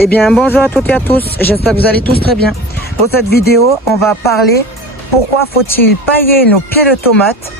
Eh bien, bonjour à toutes et à tous. J'espère que vous allez tous très bien. Pour cette vidéo, on va parler pourquoi faut-il pailler nos pieds de tomates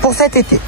pour cet été.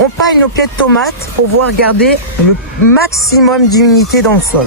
On paille nos pieds de tomates pour pouvoir garder le maximum d'humidité dans le sol.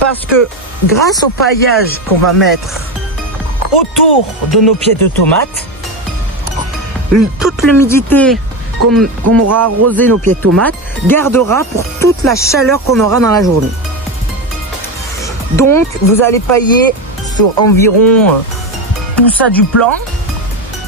Parce que grâce au paillage qu'on va mettre autour de nos pieds de tomates, toute l'humidité qu'on aura arrosé nos pieds de tomates gardera pour toute la chaleur qu'on aura dans la journée. Donc vous allez pailler sur environ tout ça du plan.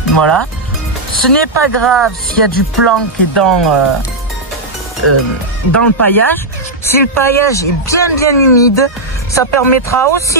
Voilà. Ce n'est pas grave s'il y a du plan qui est dans le paillage. Si le paillage est bien humide, ça permettra aussi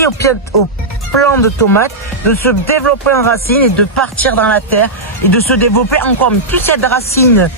au plant de tomates de se développer en racines et de partir dans la terre et de se développer encore mieux. Plus il y a de racines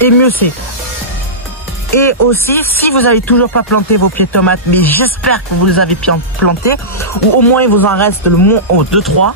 et mieux c'est. Et aussi, si vous n'avez toujours pas planté vos pieds de tomates, mais j'espère que vous les avez plantés, ou au moins il vous en reste le moins 2-3,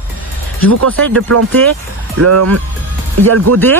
je vous conseille de planter il y a le godet,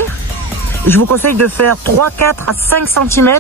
et je vous conseille de faire 3, 4 à 5 cm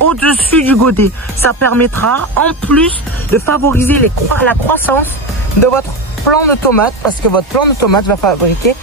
au-dessus du godet. Ça permettra en plus de favoriser la croissance de votre plant de tomate, parce que votre plant de tomate va fabriquer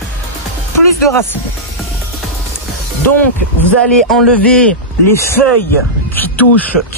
plus de racines. Donc vous allez enlever les feuilles qui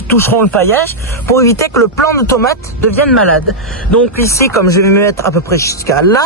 toucheront le paillage pour éviter que le plant de tomate devienne malade. Donc ici, comme je vais me mettre à peu près jusqu'à là,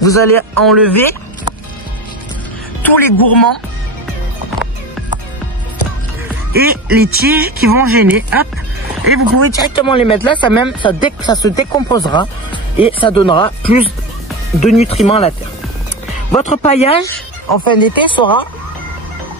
vous allez enlever tous les gourmands et les tiges qui vont gêner. Hop, et vous pouvez directement les mettre là, ça se décomposera et ça donnera plus de nutriments à la terre. Votre paillage en fin d'été sera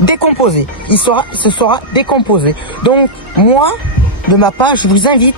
décomposé, il se sera décomposé. Donc moi, de ma part, je vous invite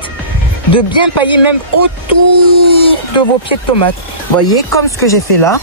de bien pailler même autour de vos pieds de tomates. Voyez, comme ce que j'ai fait là.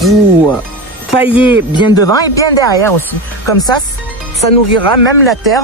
Vous paillez bien devant et bien derrière aussi. Comme ça nourrira même la terre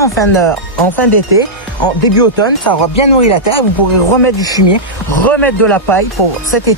en fin d'été, en début automne, ça aura bien nourri la terre. Vous pourrez remettre du fumier, remettre de la paille pour cet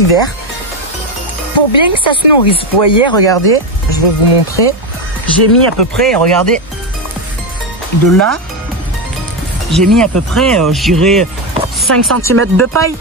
hiver, pour bien que ça se nourrisse. Vous voyez, regardez, je vais vous montrer. J'ai mis à peu près, regardez, de là, j'ai mis à peu près, je dirais, 5 cm de paille.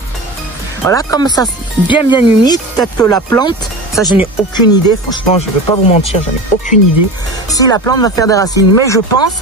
Voilà, comme ça, bien humide. Peut-être que la plante, ça je n'ai aucune idée, franchement, je ne vais pas vous mentir, j'en ai aucune idée si la plante va faire des racines. Mais je pense,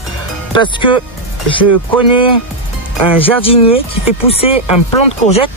parce que je connais un jardinier qui fait pousser un plant de courgette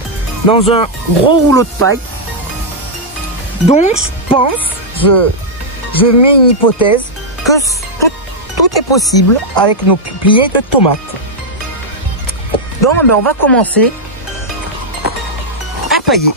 dans un gros rouleau de paille. Donc je pense, je mets une hypothèse que tout est possible avec nos pieds de tomates. Donc on va commencer à pailler.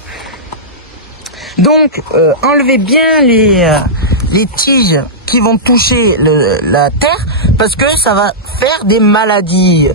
Donc enlevez bien les tiges qui vont toucher la terre, parce que ça va faire des maladies.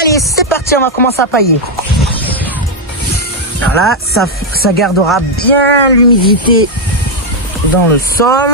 Allez, c'est parti, on va commencer à pailler. Voilà, ça gardera bien l'humidité dans le sol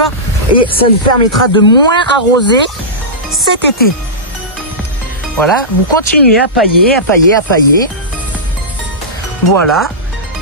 et ça lui permettra de moins arroser cet été. Voilà, vous continuez à pailler. Voilà,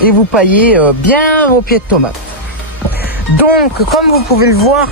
et vous paillez bien vos pieds de tomates. Donc, comme vous pouvez le voir,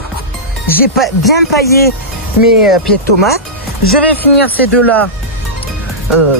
j'ai bien paillé mes pieds de tomates. Je vais finir ces deux-là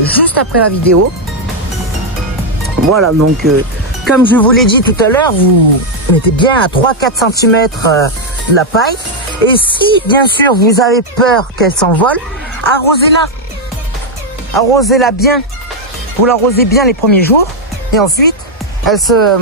juste après la vidéo. Voilà, donc comme je vous l'ai dit tout à l'heure, vous mettez bien à 3-4 cm la paille. Et si, bien sûr, vous avez peur qu'elle s'envole, arrosez-la. Arrosez-la bien. Vous l'arrosez bien les premiers jours. Et ensuite, elle va se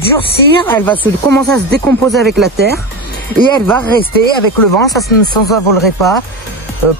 durcir, elle va commencer à se décomposer avec la terre. Et elle va rester avec le vent, ça ne s'envolerait pas.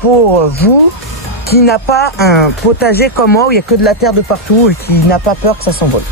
Pour vous qui n'a pas un potager comme moi où il n'y a que de la terre de partout et qui n'a pas peur que ça s'envole.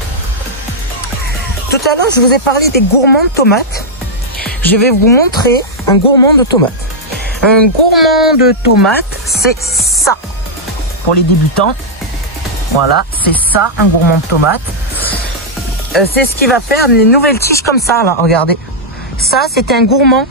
Tout à l'heure, je vous ai parlé des gourmands de tomates. Je vais vous montrer un gourmand de tomates. Un gourmand de tomates, c'est ça. Pour les débutants, voilà, c'est ça, un gourmand de tomates. C'est ce qui va faire les nouvelles tiges comme ça, là, regardez. Ça, c'était un gourmand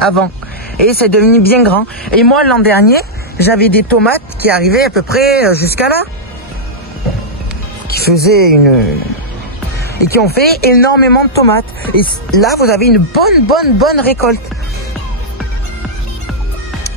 avant. Et c'est devenu bien grand. Et moi, l'an dernier, j'avais des tomates qui arrivaient à peu près jusqu'à là. Qui faisaient et qui ont fait énormément de tomates. Et là, vous avez une bonne récolte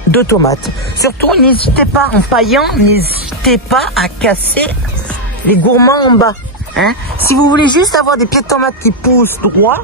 de tomates. Surtout, n'hésitez pas, en paillant, n'hésitez pas à casser les gourmands en bas. Hein? Si vous voulez juste avoir des pieds de tomates qui poussent droit,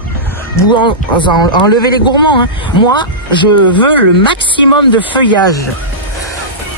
vous enlevez les gourmands. Hein? Moi, je veux le maximum de feuillage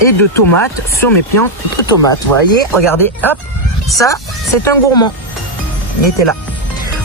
et de tomates sur mes pieds de tomates. Vous voyez, regardez, hop, ça, c'est un gourmand. Il était là.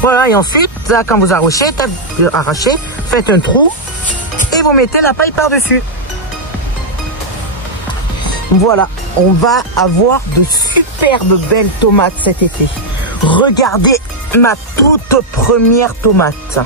Voilà, et ensuite, là, quand vous arrachez, faites un trou et vous mettez la paille par-dessus. Voilà, on va avoir de superbes belles tomates cet été. Regardez ma toute première tomate.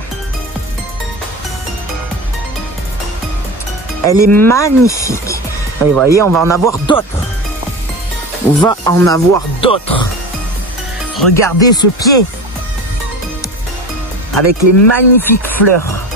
Elle est magnifique. Et vous voyez, on va en avoir d'autres. On va en avoir d'autres. Regardez ce pied. Avec les magnifiques fleurs.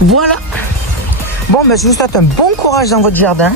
Voilà. Bon, ben, je vous souhaite un bon courage dans votre jardin.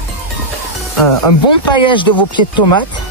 Un bon paillage de vos pieds de tomates.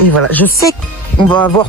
Et voilà, je sais qu'on va avoir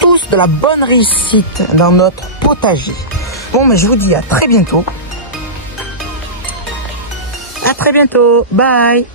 tous de la bonne réussite dans notre potager. Bon, ben, je vous dis à très bientôt. À très bientôt. Bye.